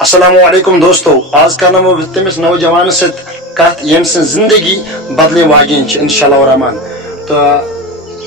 अस्सलामुअलैकुम दोस्तों, आज करना तमिस नौजवान सत यम जिंदगी बदल वागिन इंशाअल्लाह रहमान। तो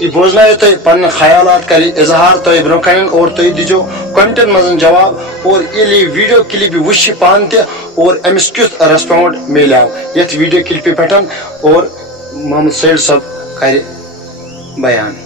यह बोजन तुम पन ख्यालात कर इजहार तुम ब्रो कन और तुम दीजो कंटेंट मजन जवाब और ये वीडियो क्लिप वुश पान त और अमिस क्युथ रेस्पॉन्ड मिलाव ये वीडियो क्लिप पे और मोहम्मद सैयद साहब कर बयान।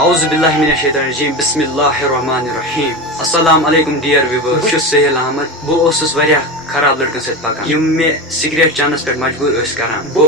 औज़ुबिल्लाहिमिनश्शैतानिर्रजीम बिस्मिल्लाहिर्रहमानिर्रहीम। अस्सलाम अलैकुम डियर व्यूअर्स, बह सहेल अहमद। बह वारिया खराब लड़कन सत पकान यम मे सिगरेट चेनस पे मजबूर करान। बह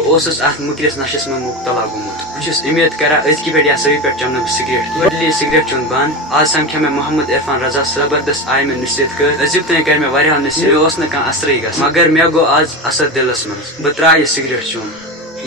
अत मुकरिस नशस में मुब्तला गोमुत। बह उम्मीद करान अजकि पे या सभी पे चन सिगरेट टोटली सिगरेट चुन बंद। आज समख्या मे मोहम्मद इरफान रजा जबरदस्त आय मे नसीहत कर अजीब तन कर मे वारिया नसीहत मे कह असर ग मगर मे गो आज असर दिलस मन बह त्रा सिगरेट चुन।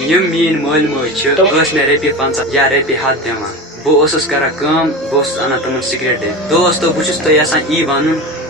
यम मीन मल मोज मे रपी 50 या रपी 100 दिवान। बह करा कम बह अना तम सिगरेट दोस्तों बह तुम यी वन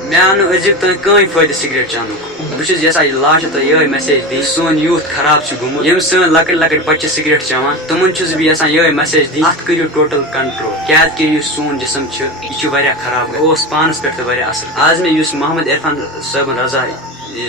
मे आन अजीब तक कहीं फायदे सिगरेट चेनुक। बह लास्ट तो ये मैसेज दी सोन यूथ खराब गुमुत यम सन लकट लकट बच्चे सिगरेट चेवान तमन बह ये मैसेज दी अत करियो टोटल कंट्रोल क्या सोन जिसम यह खराब पानस पे असर। आज मे मोहम्मद इरफान साहब रजा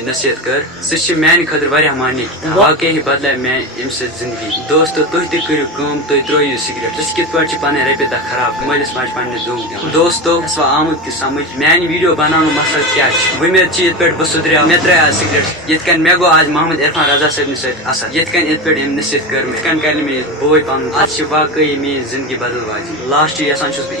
नसीहत कर सह मान खतर मानी वाकई बदल मे जिंदगी। दोस्तों तुम तु त्रो सिगरेट कित पे पे रपे 10 खराब मलिस माज पे दुख दिवान। दोस्तों आमुद कि समझ मान वीडियो बनाने मकसद क्या उम्मीद पे बह सुधर मे त्रा सिगरेट ये मे गो आज मोहम्मद इरफान रजा साहब सत असर ये पे नसीहत कर ये कर मे बोय पन अत वाकई मे जिंदगी बदल वाजी। लास्ट यसान बह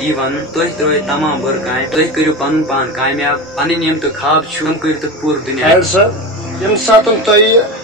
यी वन तुम त्रो तमाम बुर काम तुम करो पन पान कामयाब पन यम तुम ख्वाब तम कर पूर दुनिया यम सात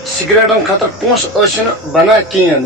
सिगरेटन खतर पोस बना कहें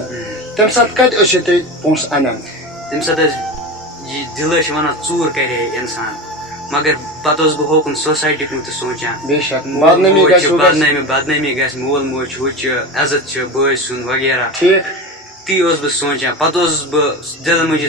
तम सात कत पोस अनान तम सात दिल वन चूर करे इंसान मगर पत बह होकुन सोसाइटी कुन सोचान बदनामी गस मोल मोज हु इज्जत बॉय सुन वगैरह ती बह सोचान पत बह दिल मज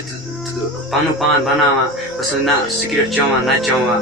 पन पान बनावा बस ना सिगरेट चवान ना चवा।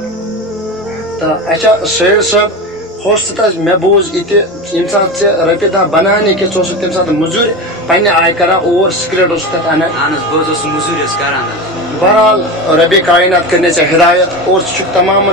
तो अच्छा सैयद साहब मे बोज ये रपे 10 बनाने के तम सात मजूर पे आय कर और सिगरेट अनान बह मजूर कर। बहरहाल रबी कायनात करने हिदायत और तमाम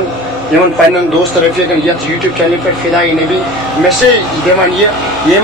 पे दोस्त रफीकन ये यूट्यूब चैनल पे फिदाई नबी मैसेज दिवान ये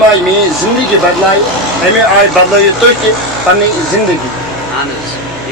आय मे जिंदगी बदलाय अमे आय बदल तुम पन जिंदगी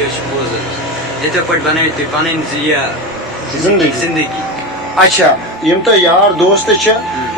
ये पे बन पन जिंदगी। अच्छा यम तो यार दोस्त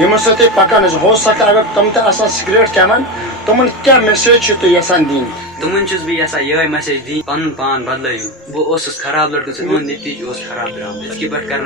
यम सत पकान हो सकता अगर तुम सिगरेट चेवान तुमन क्या मैसेज तुम यसान दिन तुमन बह ये मैसेज दी पन पान बदल बह खराब लड़कन सत नतीज खराब द्राम इसके पे कर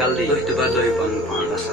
गलती तुम बदल पन पान बस।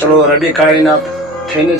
चलो रबी कायनात थने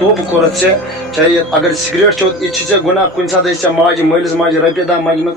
तोप कोर चाहे अगर सिगरेट चो यह गुना कुन सात माज मलिस माज रपे 10 मजम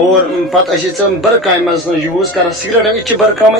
और पे बर काम यूज कर सिगरेट यह बर कम।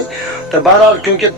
तो बहरहाल क्योंकि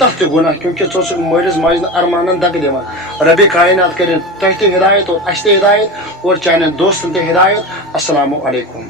तथ गुना क्योंकि मलिस माज अरमान दग दिवान। रबी कायनात कर तुम हिदायत और अस हिदायत और चाहे दोस्तन हिदायत। अस्सलामु अलैकुम।